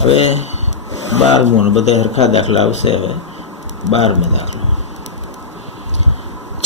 હવે 12મો ને બધા સરખા દાખલા આવશે। હવે 12મો દાખલો,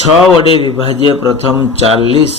6 વડે વિભાજ્ય પ્રથમ 40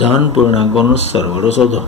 ધન પૂર્ણાંકોનો સરવાળો શોધો।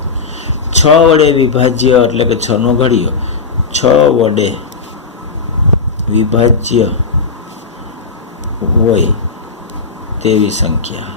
6 વડે વિભાજ્ય એટલે કે 6 નો ઘડિયો, 6 વડે વિભાજ્ય હોય તેવી સંખ્યા,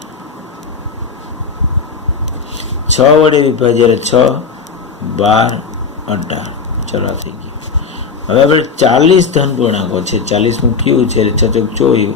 6 વડે વિભાજ્ય એટલે 6, 12, 18। ચલો આ થઈ ગયું। હવે આપણે 40 ધન પૂર્ણાંકો છે, 40 મૂક્યું છે એટલે 6 ચોક 24,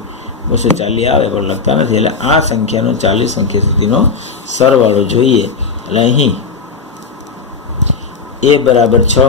240 આવે પણ લખતા નથી, એટલે આ સંખ્યાનો 40 સંખ્યા સુધીનો સરવાળો જોઈએ। એટલે અહીં a બરાબર 6,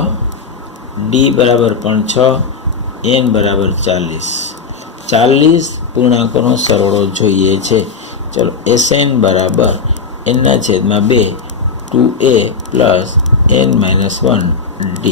d બરાબર પણ 6, n બરાબર 40, 40 પૂર્ણાંકોનો સરવાળો જોઈએ છે। ચલો Sn બરાબર n/2 2a plus n-1 d।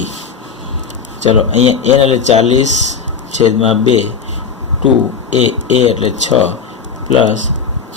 ચલો અહીંયા n એટલે 40/2, 2a એટલે 6 પ્લસ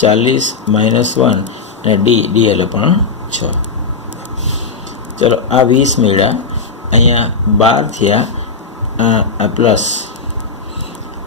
40-1 અને d એટલે પણ 6। ચલો આ 20 મળ્યા, અહીંયા 12 થયા, આ પ્લસ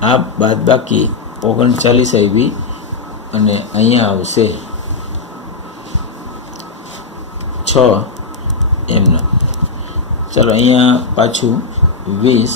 આ બાદ બાકી 39 આવી અને અહીંયા આવશે 6 એમનો। ચલો અહીંયા પાછું 20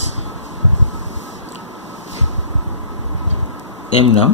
એમનો,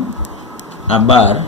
આ 12,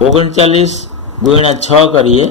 39 ગુણ્યા 6 કરીએ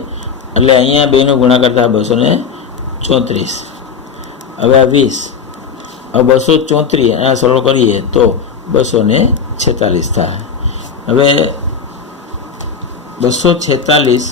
એટલે અહીંયા બેનો ગુણાકાર થાય 234। હવે આ 20, હવે 234 આ સરળ કરીએ તો 246 થાય। હવે 246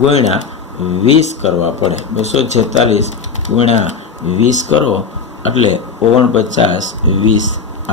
ગુણ્યા 20 કરવા પડે, 246 ગુણ્યા 20 કરો એટલે 49, 20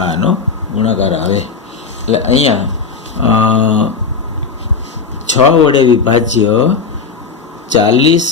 આનો ગુણાકાર આવે। એટલે અહીંયા 6 વડે વિભાજ્ય 40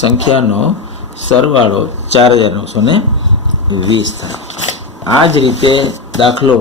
સંખ્યાનો સરવાળો 4920 થાય। આ જ રીતે દાખલો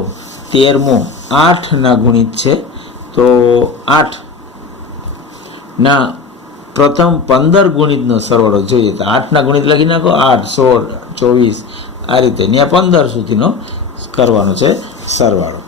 13મો 8ના ગુણિત છે, તો 8ના પ્રથમ 15 ગુણિતનો સરવાળો જોઈએ તો 8ના ગુણિત લખી નાખો, 8, 16, 24 આ રીતે ત્યાં 15 સુધીનો કરવાનો છે સરવાળો।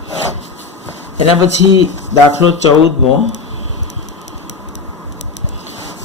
એના પછી દાખલો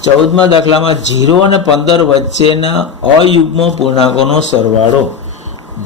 14મા દાખલામાં 0 અને 15 વચ્ચેના અયુગ્મ પૂર્ણાંકોનો સરવાળો,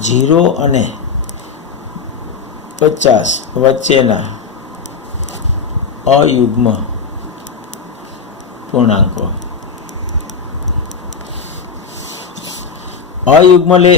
0 અને 50 વચ્ચેના અયુગ્મ પૂર્ણાંકો, અયુગ્મ એટલે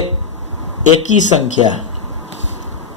એકી સંખ્યા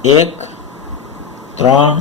1, 3,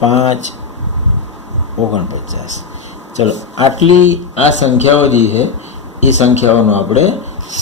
5, 49। ચલો આટલી આ સંખ્યાઓ જે છે એ સંખ્યાઓનો આપણે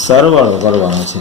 સરવાળો કરવાનો છે।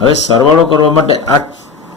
હવે સરવાળો કરવા માટે આ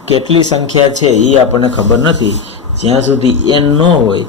કેટલી સંખ્યા છે એ આપણને ખબર નથી, જ્યાં સુધી n ન હોય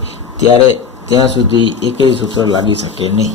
ત્યાં સુધી એકેય સૂત્ર લાગી શકે નહીં।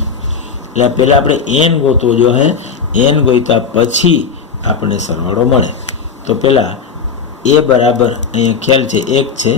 એટલે પહેલાં આપણે n ગોતવો જોઈએ, n ગોત્યા પછી આપણને સરવાળો મળે। તો પહેલાં a બરાબર અહીંયા ખ્યાલ છે 1 છે,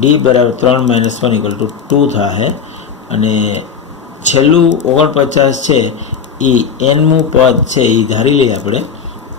d બરાબર 3 - 1 = 2 થાય, અને છેલ્લું 49 છે એ nમું પદ છે એ ધારી લઈએ આપણે।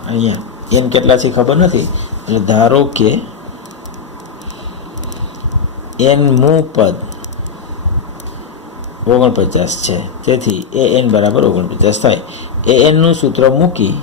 અહીંયા n કેટલા છે ખબર નથી, એટલે ધારો કે nમું પદ 49 છે, તેથી an બરાબર 49 થાય। anનું સૂત્ર મૂકી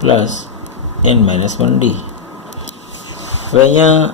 પ્લસ n-1 d। હવે અહીંયા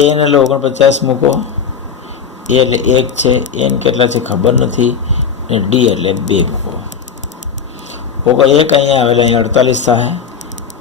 an એટલે 49 મૂકો, a એટલે 1 છે, n કેટલા છે ખબર નથી, અને d એટલે 2 મૂકો। 1 અહીંયા આવે એટલે અહીંયા 48 થાય,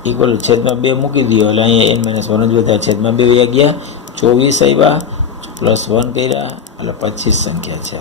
ઇક્વલ છેદમાં 2 મૂકી દો એટલે અહીંયા n-1 જ વધ્યા, છેદમાં 2 વયા ગયા, 24 આવ્યા, પ્લસ 1 કર્યા એટલે 25 સંખ્યા છે।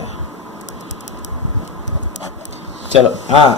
ચલો આ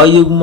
અયુગ્મ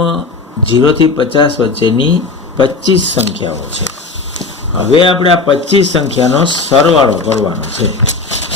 0 થી 50 વચ્ચેની 25 સંખ્યાઓ છે। હવે આપણે આ 25 સંખ્યાનો સરવાળો કરવાનો છે।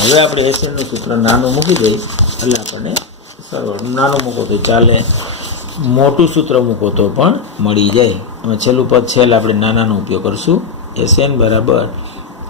હવે આપણે એસએનનું સૂત્ર નાનું મૂકી દઈએ એટલે આપણને સરવાળો, નાનું મૂકો તો ચાલે, મોટું સૂત્ર મૂકો તો પણ મળી જાય। એમાં છેલ્લું પદ છેલ્લે આપણે નાનાનો ઉપયોગ કરશું। SN બરાબર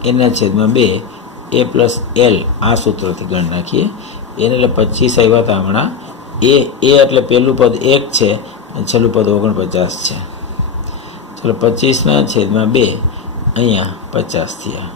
n/2 a + l આ સૂત્રથી ગણ નાખીએ। એને એટલે 25 આવ્યા હતા હમણાં, એ એટલે પહેલું પદ 1 છે અને છેલ્લું પદ 49 છે. ચલો 25/2 અહીંયા 50 થયા.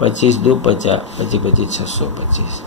25 દુ 50, પછી 625.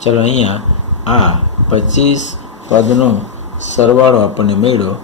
ચલો અહીંયા આ 25 પદનો સરવાળો આપણને મળ્યો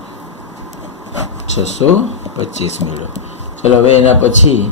625 મળ્યો. ચલો હવે એના પછી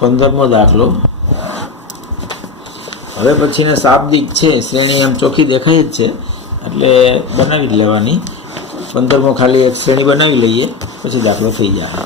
15મો દાખલો. હવે પછીના શાબ્દિક છે, શ્રેણી આમ ચોખ્ખી દેખાય જ છે એટલે બનાવી જ લેવાની. 15મો ખાલી એક શ્રેણી બનાવી લઈએ પછી દાખલો થઈ જાય.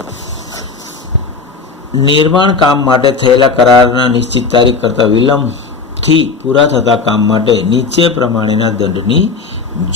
નિર્માણ કામ માટે થયેલા કરારના નિશ્ચિત તારીખ કરતાં વિલંબથી પૂરા થતા કામ માટે નીચે પ્રમાણેના દંડની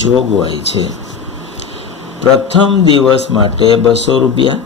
જોગવાઈ છે. પ્રથમ દિવસ માટે 200 રૂપિયા,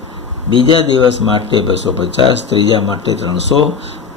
બીજા દિવસ માટે 250, ત્રીજા માટે 300.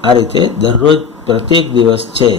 આ રીતે દરરોજ પ્રત્યેક દિવસ છે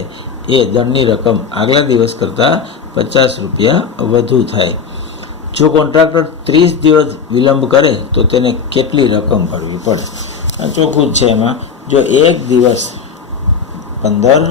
એ દંડની રકમ આગલા દિવસ કરતાં 50 રૂપિયા વધુ થાય. જો કોન્ટ્રાક્ટર 30 દિવસ વિલંબ કરે તો તેને કેટલી રકમ ભરવી પડે? આ ચોખ્ખું જ છે. એમાં જો એક દિવસ 15,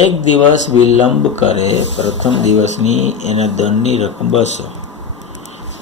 એક દિવસ વિલંબ કરે, પ્રથમ દિવસની એના દંડની રકમ 200,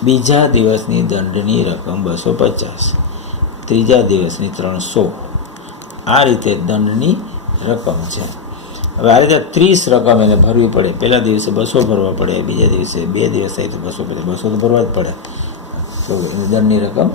બીજા દિવસની દંડની રકમ 250, ત્રીજા દિવસની 300. આ રીતે દંડની રકમ છે. હવે આ રીતે 30 રકમ એને ભરવી પડે. પહેલા દિવસે 200 ભરવા પડે, બીજા દિવસે 2 દિવસ થાય તો 250, 200 તો ભરવા જ પડે. તો એની દંડની રકમ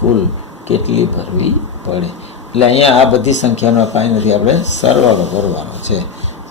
કુલ કેટલી ભરવી પડે? એટલે અહીંયા આ બધી સંખ્યાનો કાંઈ નથી, આપણે સરવાળો કરવાનો છે.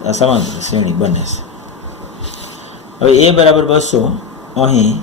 આ સમાંતર શ્રેણી બને છે. હવે એ બરાબર 200, અહીં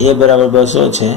એ બરાબર 200 છે,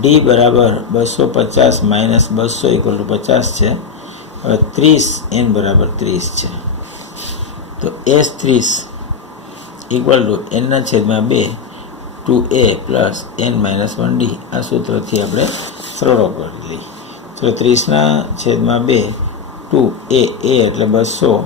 ડી બરાબર 250 માઇનસ 200 = 50 છે. હવે 30, n બરાબર 30 છે. તો S30 = n/2 2a plus n-1d. આ સૂત્રથી આપણે સરળો કરી લઈએ. તો 30/2 2a એટલે 200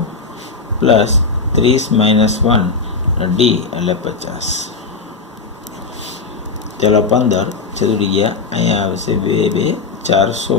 પ્લસ 30 - 1 d એટલે 50. ચલો 15 છેદુડી ગયા. અહીંયા આવશે 2 2 400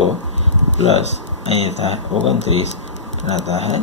પ્લસ અહીંયા થાય 29 ના થાય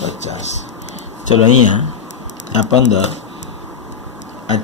50. ચલો અહીંયા આ 15 આ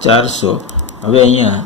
400. હવે અહીંયા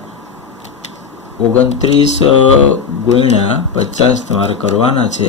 29 ગુણ્યા 50 તમારે કરવાના છે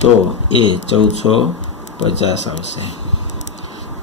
તો એ 1450 આવશે.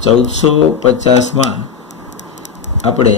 1450માં આપણે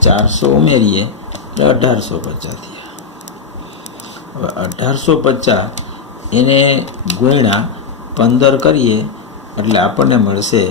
400 ઉમેરીએ એટલે 1850 થયા. હવે 1850 એને ગુણ્યા 15 કરીએ એટલે આપણને મળશે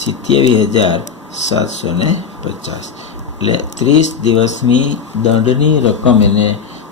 27,750. એટલે 30 દિવસની દંડની રકમ એને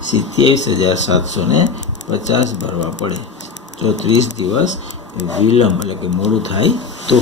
27,750 ભરવા પડે જો 30 દિવસ વિલંબ એટલે કે મોડું થાય તો.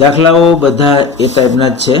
દાખલાઓ બધા એ ટાઈપના જ છે.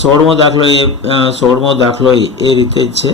16મો દાખલો એ રીતે જ છે.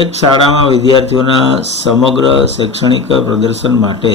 એક શાળામાં વિદ્યાર્થીઓના સમગ્ર શૈક્ષણિક પ્રદર્શન માટે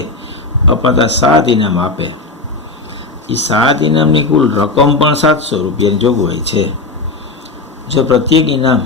અપાતા 7 ઇનામ આપે. એ 7 ઇનામની કુલ રકમ પણ 700 રૂપિયાની જોગવાઈ છે. જો પ્રત્યેક ઇનામ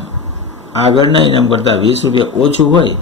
આગળના ઇનામ કરતાં 20 રૂપિયા ઓછું હોય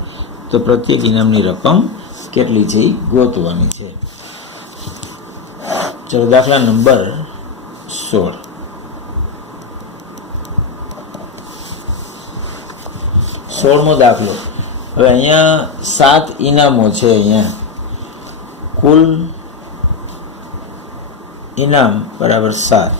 તો પ્રત્યેક ઇનામની રકમ કેટલી છે એ ગોતવાની છે. ચલો દાખલા નંબર 16. સોળમો દાખલો. હવે અહીંયા 7 ઇનામો છે. અહીંયા કુલ ઇનામ બરાબર 7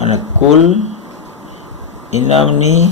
અને કુલ ઇનામની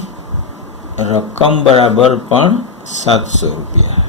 રકમ બરાબર પણ 700 રૂપિયા.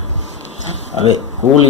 હવે કુલ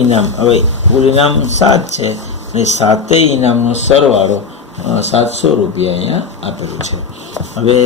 ઇનામ 7 છે અને 7 ઇનામનો સરવાળો 700 રૂપિયા અહીંયા આપેલું છે. હવે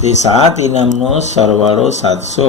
તે 7 ઇનામનો સરવાળો 700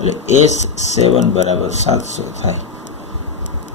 એટલે S7 બરાબર 700 થાય.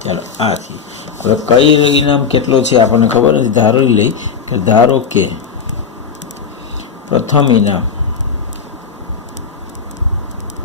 ચાલો આથી હવે કઈ ઇનામ કેટલો છે આપણને ખબર નથી. ધારી લઈ કે ધારો કે પ્રથમ ઇનામ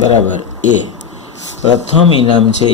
બરાબર એ. પ્રથમ ઇનામ છે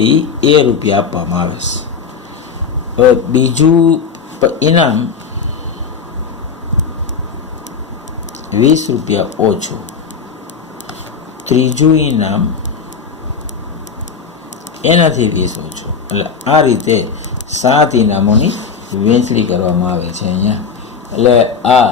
એ રૂપિયા આપવામાં આવે છે. હવે બીજું ઇનામ 20 રૂપિયા ઓછું. ત્રીજું ઇનામ એનાથી 20 ઓછું. એટલે આ રીતે 7 ઇનામોની વહેંચણી કરવામાં આવે છે અહીંયા. એટલે આ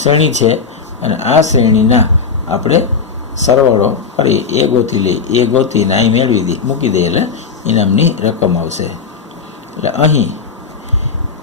શ્રેણી છે અને આ શ્રેણીના આપણે સરવાળો કરી એ ગોતી લઈ, એ ગોતીને અહીં મૂકી દઈએ એટલે ઇનામની રકમ આવશે. એટલે અહીં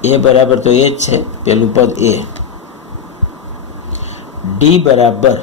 એ બરાબર તો એ જ છે, પેલું પદ એ. ડી બરાબર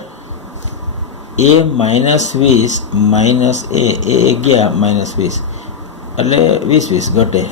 એ -20 માઇનસ એ 11 -20 એટલે 20 ઘટે.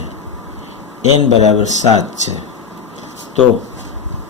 એન બરાબર 7 છે. તો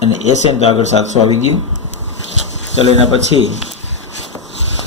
અને એસએન તો આગળ 700 આવી ગયું. ચાલો એના પછી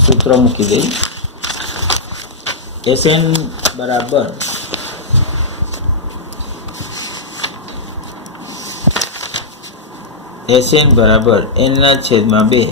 સૂત્ર મૂકી દઈ. એસએન બરાબર એનના છેદમાં 2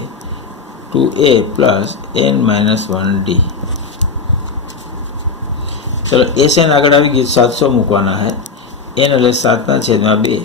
2a પ્લસ n - 1d. ચલો એસએન આગળ આવી ગયું, 700 મૂકવાના હે. n એટલે 7ના છેદમાં 2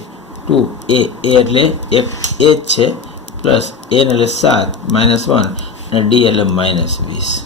2a એટલે એક એ જ છે પ્લસ n એટલે 7 -1 અને d એટલે -20.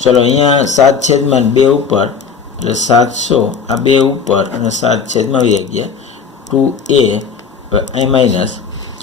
ચલો અહીંયા 7 છેદમાં 2 ઉપર એટલે 700, આ 2 ઉપર અને 7 છેદમાં આવી ગયા 2a. હવે અહીં માઇનસ,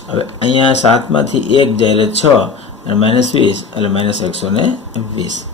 હવે અહીંયા 7માંથી 1 જાય એટલે 6 અને -20 એટલે -120.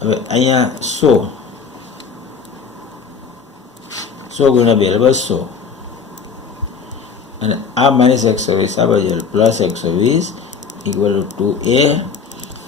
હવે અહીંયા 100 ગુણ્યા 2 એટલે 200 અને આ -120 આ બાજુ એટલે +120 ઇક્વલ ટુ 2a.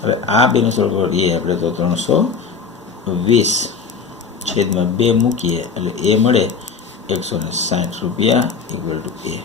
હવે આ બેનો સરવાળો કરીએ આપણે તો 320 છેદમાં 2 મૂકીએ એટલે એ મળે 160 રૂપિયા ઇક્વલ ટુ a.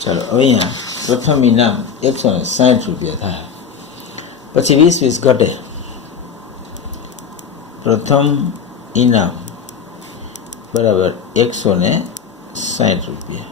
ચાલો હવે અહીંયા પ્રથમ ઇનામ 160 રૂપિયા થાય. પછી 20 ઘટે. પ્રથમ ઇનામ બરાબર 160 રૂપિયા.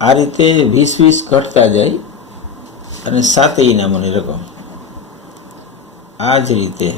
આ રીતે 20 ઘટતા જાય અને 7 ઇનામોની રકમ. આ જ રીતે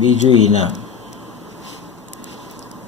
બીજું ઇનામ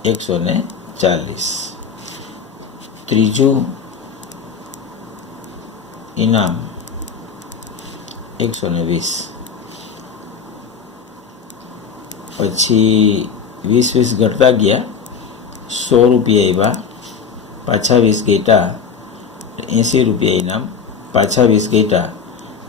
140, ત્રીજું ઇનામ 120, પછી 20 ઘટતા ગયા 100 રૂપિયા આવ્યા, પાછા 20 ઘટ્યા 80 રૂપિયા ઇનામ, પાછા 20 ઘટ્યા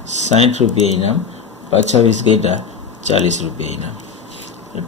60 રૂપિયા ઇનામ, પાછા 20 ઘટ્યા 40 રૂપિયા ઇનામ.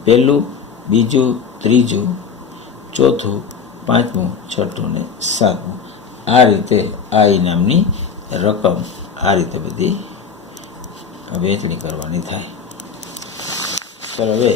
પહેલું, બીજું, ત્રીજું, ચોથું, પાંચમું, છઠ્ઠું ને સાતમું. આ રીતે આ ઇનામની રકમ આ રીતે બધી વહેંચણી કરવાની થાય. ચાલો હવે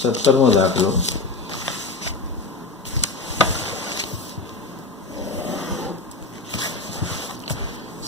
17મો દાખલો.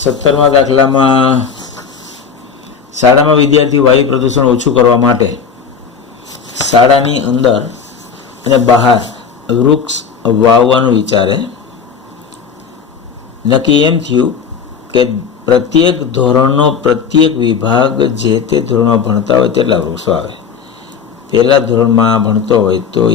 સત્તરમા દાખલામાં શાળામાં વિદ્યાર્થીઓ વાયુ પ્રદૂષણ ઓછું કરવા માટે શાળાની અંદર અને બહાર વૃક્ષ વાવવાનું વિચારે. નક્કી એમ થયું કે પ્રત્યેક ધોરણનો પ્રત્યેક વિભાગ જે તે ધોરણમાં ભણતા હોય તેટલા વૃક્ષો આવે. પહેલા ધોરણમાં ભણતો હોય તો એ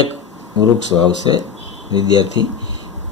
1 વૃક્ષ વાવશે વિદ્યાર્થી,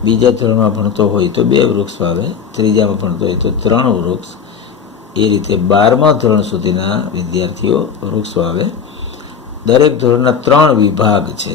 બીજા ધોરણમાં ભણતો હોય તો 2 વૃક્ષ વાવે, ત્રીજામાં ભણતો હોય તો 3 વૃક્ષ. એ રીતે 12મા ધોરણ સુધીના વિદ્યાર્થીઓ વૃક્ષ વાવે. દરેક ધોરણના 3 વિભાગ છે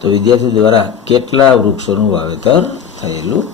તો વિદ્યાર્થી દ્વારા કેટલા વૃક્ષોનું વાવેતર થયેલું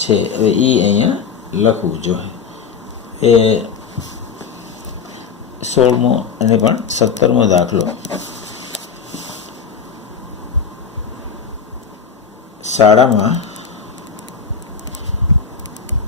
છે હવે એ અહીંયા લખવું જોઈએ. એ 16મો અને પણ 17મો દાખલો. શાળામાં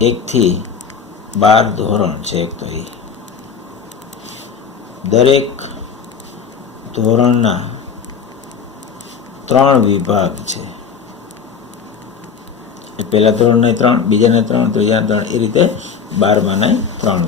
1 થી 12 ધોરણ છે. એક તો એ દરેક ધોરણના 3 વિભાગ છે. એ પહેલા ધોરણના 3, બીજાના 3, ત્રીજાના 3, એ રીતે 12માના 3.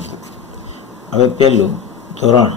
હવે પહેલું ધોરણ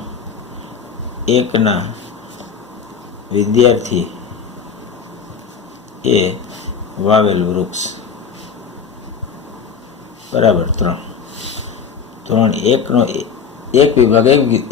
1ના વિદ્યાર્થી એ વાવેલ વૃક્ષ બરાબર 3. ધોરણ 1નો એક વિભાગ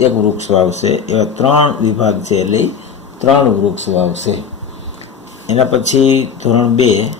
એક વૃક્ષ વાવશે, એવા 3 વિભાગ છે એટલે 3 વૃક્ષ વાવશે. એના પછી ધોરણ 2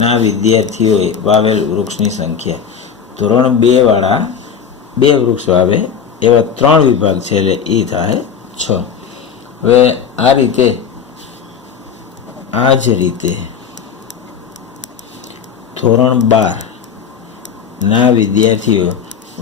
ના વિદ્યાર્થીઓએ વાવેલ વૃક્ષની સંખ્યા. ધોરણ 2 વાળા 2 વૃક્ષ વાવે એવા 3 વિભાગ છે, એટલે એ થાય 6. હવે આ જ રીતે ધોરણ 12 ના વિદ્યાર્થીઓ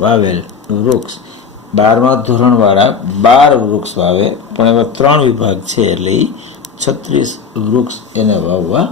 વાવેલ વૃક્ષ 12મા ધોરણવાળા 12 વૃક્ષ વાવે, પણ એવા 3 વિભાગ છે, એટલે 36 વૃક્ષ એને વાવવા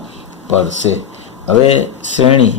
પડશે. હવે શ્રેણી,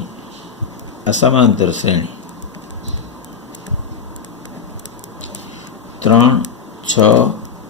આ સમાંતર શ્રેણી 3, 6,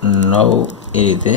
9 એ રીતે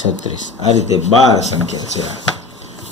36, આ રીતે 12 સંખ્યા છે.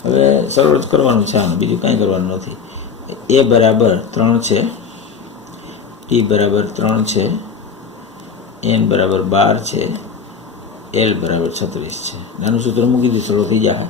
હવે સરળ જ કરવાનું છે, આનું બીજું કાંઈ કરવાનું નથી. એ બરાબર 3 છે, ટી બરાબર 3 છે, એન બરાબર 12 છે, એલ બરાબર 36 છે. નાનું સૂત્ર મૂકી દીધું, સરળ થઈ જાય.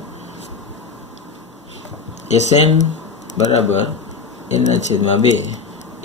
SN બરાબર n/2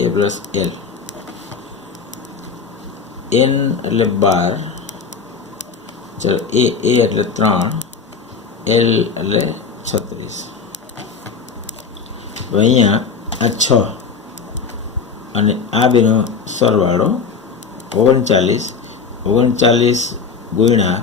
a plus L. n એટલે 12, ચલો એ એટલે 3, એલ એટલે 36. હવે અહીંયા આ 6 અને આ બેનો સરવાળો 39 ગુણ્યા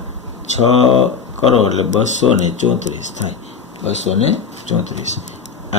6 કરો એટલે 234 થાય. 234.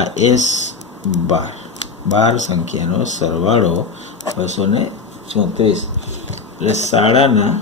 આ S12 સંખ્યાનો સરવાળો 234. એટલે શાળાના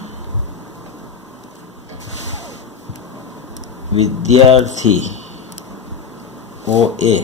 વિદ્યાર્થીઓએ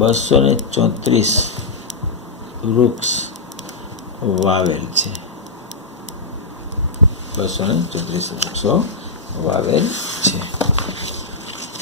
234 વૃક્ષ વાવેલ છે. 234 વૃક્ષો વાવેલ છે.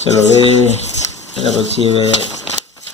ચલો હવે એના પછી હવે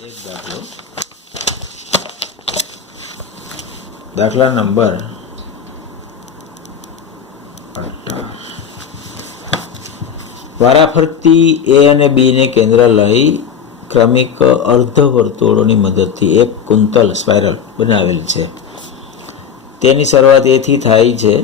એક દાખલા નંબર 18. વારાફરતી એ અને બી ને કેન્દ્ર લઈ ક્રમિક અર્ધવર્તુળોની મદદથી એક કુંતલ સ્પાઇરલ બનાવેલ છે. તેની શરૂઆત એથી થાય છે.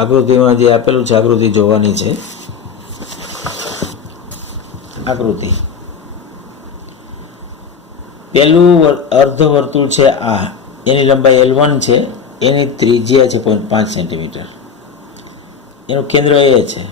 આકૃતિમાં જે આપેલું છે, આકૃતિ જોવાની છે. આકૃતિ, પહેલું અર્ધવર્તુળ છે, આ એની લંબાઈ L1 છે, એની ત્રિજ્યા છે 0.5 સેન્ટીમીટર. એનું કેન્દ્ર એ છે.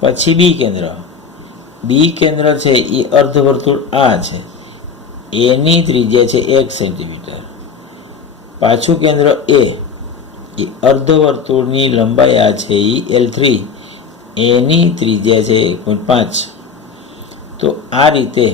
પછી બી કેન્દ્ર છે એ અર્ધવર્તુળ આ છે, એની ત્રિજ્યા છે 1 સેન્ટીમીટર. પાછું કેન્દ્ર એ અર્ધવર્તુળની લંબાઈ આ છે એ L3, એની ત્રિજ્યા છે 1.5. તો આ રીતે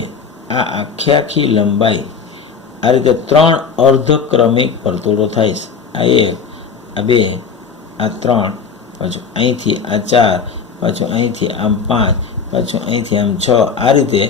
આ આખી લંબાઈ, આ રીતે 3 અર્ધક્રમિક વર્તુળો થાય છે. આ 1, આ 2, આ 3, પાછું અહીંથી આ 4, પાછું અહીંથી આમ 5, પાછું અહીંથી આમ 6, આ રીતે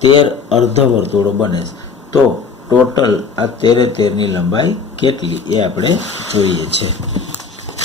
13 અર્ધવર્તુળો બને છે. તો ટોટલ આ 13ની લંબાઈ કેટલી એ આપણે જોઈએ છે.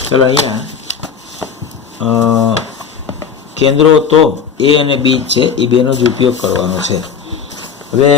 ચલો અહીંયા કેન્દ્રો તો એ અને બી છે, એ બેનો જ ઉપયોગ કરવાનો છે. હવે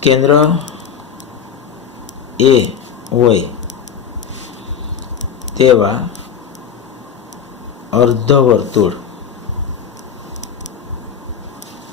કેન્દ્ર એ હોય તેવા અર્ધવર્તુળ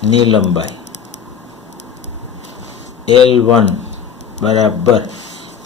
ની લંબાઈ L1 બરાબર,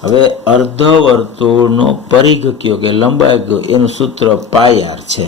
હવે અર્ધવર્તુળનો પરિઘ કયો કે લંબાઈ કયો, એનું સૂત્ર πr છે.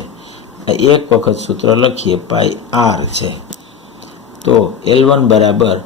એક વખત સૂત્ર લખીએ, πr છે. તો L1 બરાબર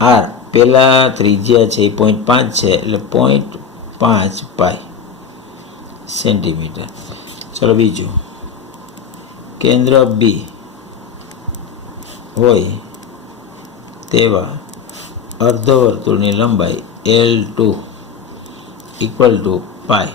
r, પહેલા ત્રિજ્યા છે 0.5 છે, એટલે 0.5 પાઈ સેન્ટીમીટર. ચલો બીજું, કેન્દ્ર બી હોય તેવા અર્ધવર્તુળની લંબાઈ L2 = પાઈ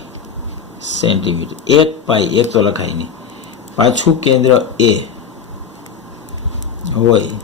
સેન્ટીમીટર. 1 પાઈ, એક તો લખાય નહીં. પાછું કેન્દ્ર એ હોય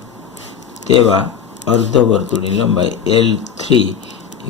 તેવા અર્ધવર્તુળની લંબાઈ L3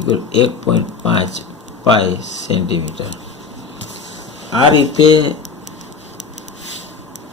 = 1.5 પાઈ સેન્ટીમીટર. આ રીતે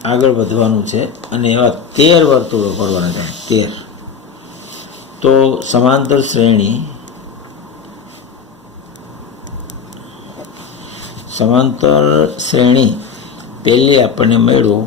આગળ વધવાનું છે અને એવા 13 વર્તુળો કરવાના છે. 13. તો સમાંતર શ્રેણી પહેલી આપણને મળ્યું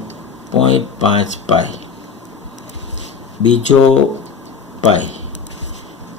0.5 પાઈ, બીજો પાઈ,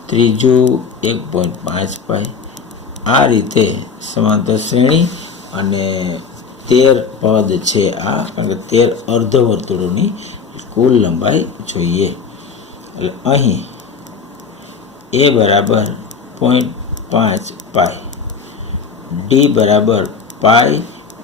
ત્રીજું 1.5 પાઈ. આ રીતે સમાંતર શ્રેણી અને 13 પદ છે આ, કારણ કે 13 અર્ધવર્તુળોની કુલ લંબાઈ જોઈએ. એટલે અહીં એ બરાબર 0.5 પાઈ, ડી બરાબર પાઈ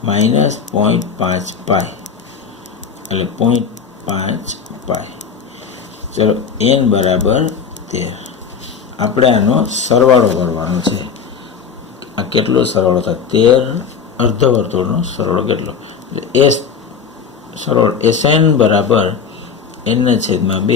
માઇનસ 0.5 પાઈ એટલે 0.5 પાઈ. ચલો એન બરાબર 13. આપણે આનો સરવાળો કરવાનો છે. આ કેટલો સરવાળો થાય? 13 અર્ધવર્તુળનો સરવાળો કેટલો? એટલે એસ સરવાળો એસએન બરાબર એનના છેદમાં 2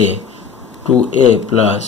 2a plus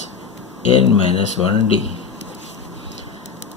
n minus 1d.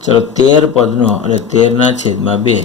ચલો 13 પદનો એટલે 13ના છેદમાં 2.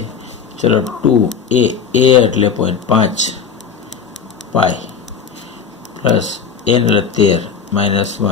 ચલો 2a એટલે 0.5 પાઈ પ્લસ n એટલે 13 માઇનસ 1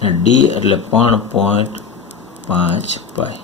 અને d એટલે પણ 0.5 પાઈ.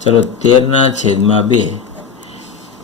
ચલો 13ના છેદમાં 2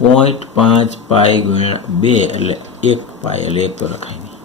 0.5 પાઈ ગુણ્યા 2 એટલે 1 પાઈ એટલે 1 તો લખાય નહીં,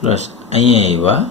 પ્લસ અહીંયા આવ્યા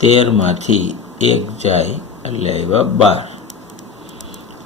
13માંથી 1 જાય એટલે આવ્યા 12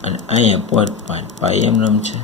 અને અહીંયા 0.5 પાઈ એમ છે.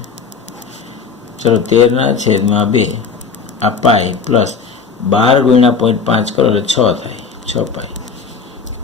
ચલો 13ના છેદમાં 2 આ પાઈ પ્લસ 12 ગુણ્યા 0.5 કરો એટલે 6 થાય, 6 પાઈ.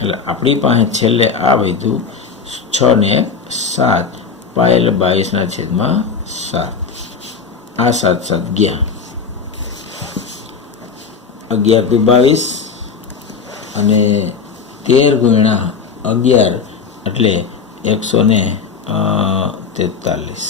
એટલે આપણી પાસે છેલ્લે આ વધ્યું 6 ને 7 પાઈ એટલે 22ના છેદમાં 7. આ 7 7 ગયા, 11 થી 22 અને 13 ગુણ્યા 11 એટલે 143.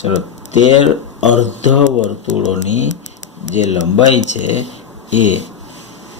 ચલો 13 અર્ધવર્તુળોની જે લંબાઈ છે એ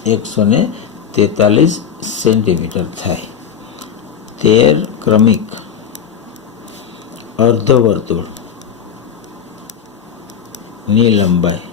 143 સેન્ટીમીટર થાય. 13 ક્રમિક અર્ધવર્તુળ ની લંબાઈ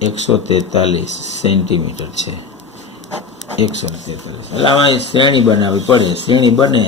143 સેન્ટીમીટર છે. 143 એટલે આમાં શ્રેણી બનાવવી પડે. શ્રેણી બને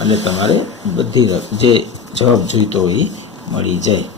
એટલે તમારે બધી જે જવાબ જોઈતો હોય એ મળી જાય.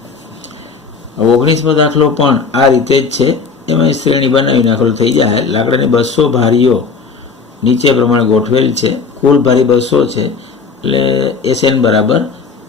19મો દાખલો પણ આ રીતે જ છે. એમાં શ્રેણી બનાવી દાખલો થઈ જાય. લાકડાની 200 ભારીઓ નીચે પ્રમાણે ગોઠવેલ છે. કુલ ભારી 200 છે એટલે એસએન બરાબર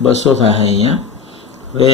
200 થાય અહીંયા. હવે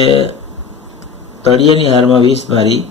તળિયેની હારમાં 20 ભારી,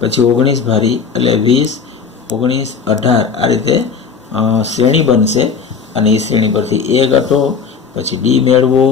પછી 19 ભારી એટલે 20 19 18 આ રીતે શ્રેણી બનશે. અને એ શ્રેણી પરથી એ ઘટો, પછી ડી મેળવો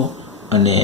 અને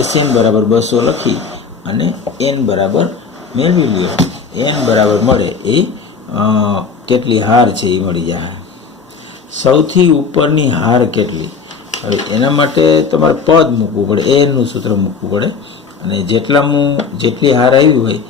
એસએન બરાબર 200 લખી અને એન બરાબર મેળવી લ્યો. એન બરાબર મળે એ કેટલી હાર છે એ મળી જાય. સૌથી ઉપરની હાર કેટલી? હવે એના માટે તમારે પદ મૂકવું પડે, એનનું સૂત્ર મૂકવું પડે અને જેટલી હાર આવી હોય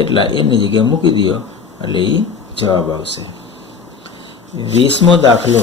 એટલા એની જગ્યાએ મૂકી દો એટલે એ જવાબ આવશે. 20મો દાખલો.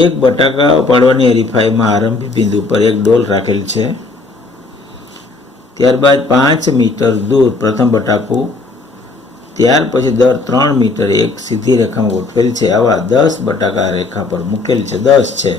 એક બટાકા પાડવાની હરીફાઈમાં આરંભી બિંદુ પર એક ડોલ રાખેલ છે. ત્યારબાદ 5 મીટર દૂર પ્રથમ બટાકું, ત્યાર પછી દર 3 મીટર એક સીધી રેખામાં ગોઠવેલ છે. આવા 10 બટાકા રેખા પર મૂકેલ છે. 10 છે.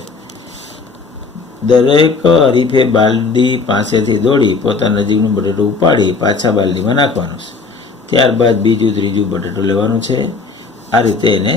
દરેક હરીફે બાલદી પાસેથી દોડી પોતાના નજીકનું બટેટું ઉપાડી પાછા બાલદીમાં નાખવાનું છે. ત્યારબાદ બીજું ત્રીજું બટેટું લેવાનું છે. આ રીતે એને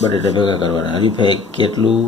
બટેટા ભેગા કરવાના. હરીફાઈ કેટલું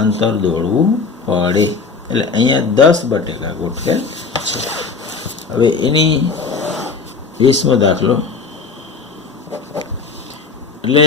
અંતર દોડવું પડે. એટલે અહીંયા 10 બટેકા ગોઠવેલ છે. હવે એની 20મો દાખલો. એટલે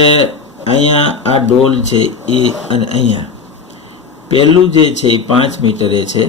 અહીંયા આ ડોલ છે એ અને અહીંયા પહેલું જે છે એ 5 મીટરે છે,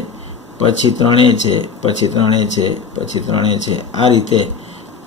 પછી 3 છે, પછી 3 છે, પછી 3 છે. આ રીતે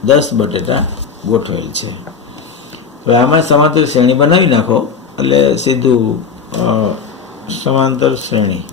10 બટેટા ગોઠવેલ છે. હવે આમાં સમાંતર શ્રેણી બનાવી નાખો એટલે સીધું સમાંતર શ્રેણી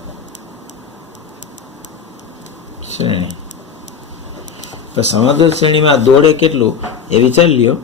તો સમાંતર શ્રેણીમાં દોડે કેટલું એ વિચારી લ્યો.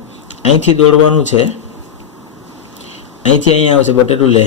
અહીંથી દોડવાનું છે, અહીંથી અહીંયા આવશે બટેટું લે,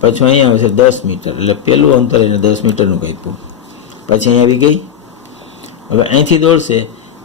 પછી અહીંયા આવશે 10 મીટર એટલે પેલું અંતર એને 10 મીટરનું કાપ્યું, પછી અહીંયા આવી ગઈ. હવે અહીંથી દોડશે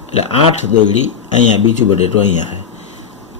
એટલે 8 દોડી, અહીંયા બીજું બટેટું અહીંયા છે.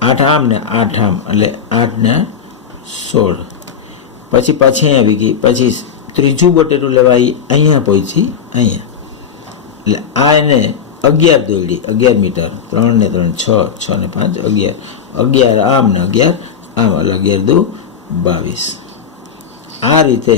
8 આમ ને 8 આમ એટલે 8 ને 16. પછી અહીંયા આવી ગઈ. પછી ત્રીજું બટેટું લેવા અહીંયા પહોંચી અહીંયા એટલે આ એને 11 દોરડી, 11 મીટર, 3 ને 3 6, 6 ને 5 11, 11 આમ ને 11 આમ, એટલે 11 દુ 22. આ રીતે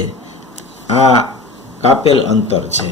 આ કાપેલ અંતર છે,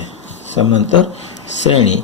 સમાંતર શ્રેણી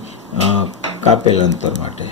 કાપેલ અંતર માટે.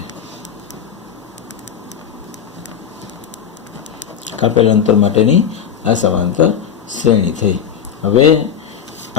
કાપેલ અંતર માટેની આ સમાંતર શ્રેણી થઈ. હવે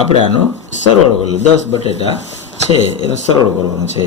આપણે આનો સરવાળો કરી લો. 10 બટેટા છે એનો સરવાળો કરવાનો છે.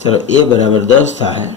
ચાલો, a બરાબર 10 થાય,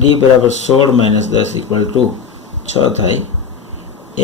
d બરાબર 16 - 10 = 6 થાય,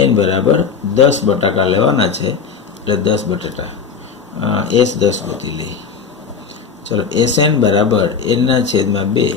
n બરાબર 10 બટાકા લેવાના છે એટલે 10 બટેટા, s 10 ગોતી લઈ. ચલો, sn બરાબર n/2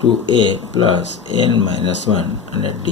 2a + n - 1 અને d.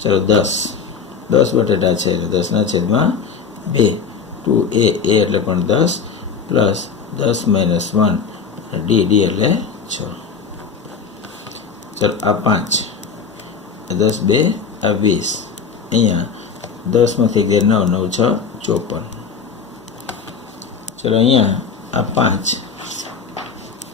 ચલો, 10 બટેટા છે એટલે 10/2 2a એટલે પણ 10 + 10 - 1 d એટલે 6. ચલો, આ 5, 10 2 આ 20, અહીંયા 10 માંથી 9 9 6 54. ચલો, અહીંયા આ 5,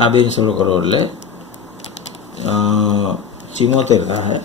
આ બે સરળ કરો એટલે 74 થાય,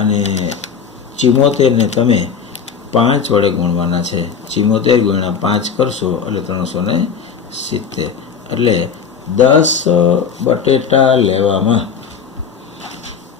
અને 74 ને તમે 5 વડે ગુણવાના છે. 74 × 5 કરશો એટલે 370. એટલે 10 બટેટા લેવામાં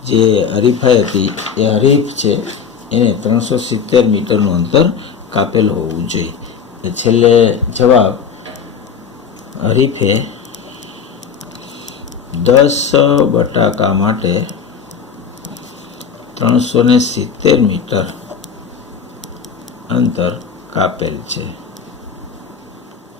જે હરીફાઈ હતી એ હરીફ છે એને 370 મીટરનું અંતર કાપેલ હોવું જોઈએ. છેલ્લે જવાબ હરીફે 10 બટાકા માટે 370 મીટર અંતર કાપેલ છે.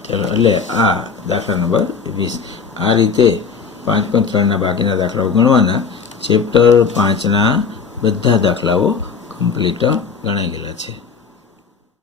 ચલો, એટલે આ દાખલા નંબર 20. આ રીતે 5.3ના બાકીના દાખલાઓ ગણવાના. ચેપ્ટર 5ના બધા દાખલાઓ કમ્પ્લીટ ગણાઈ ગયેલા છે.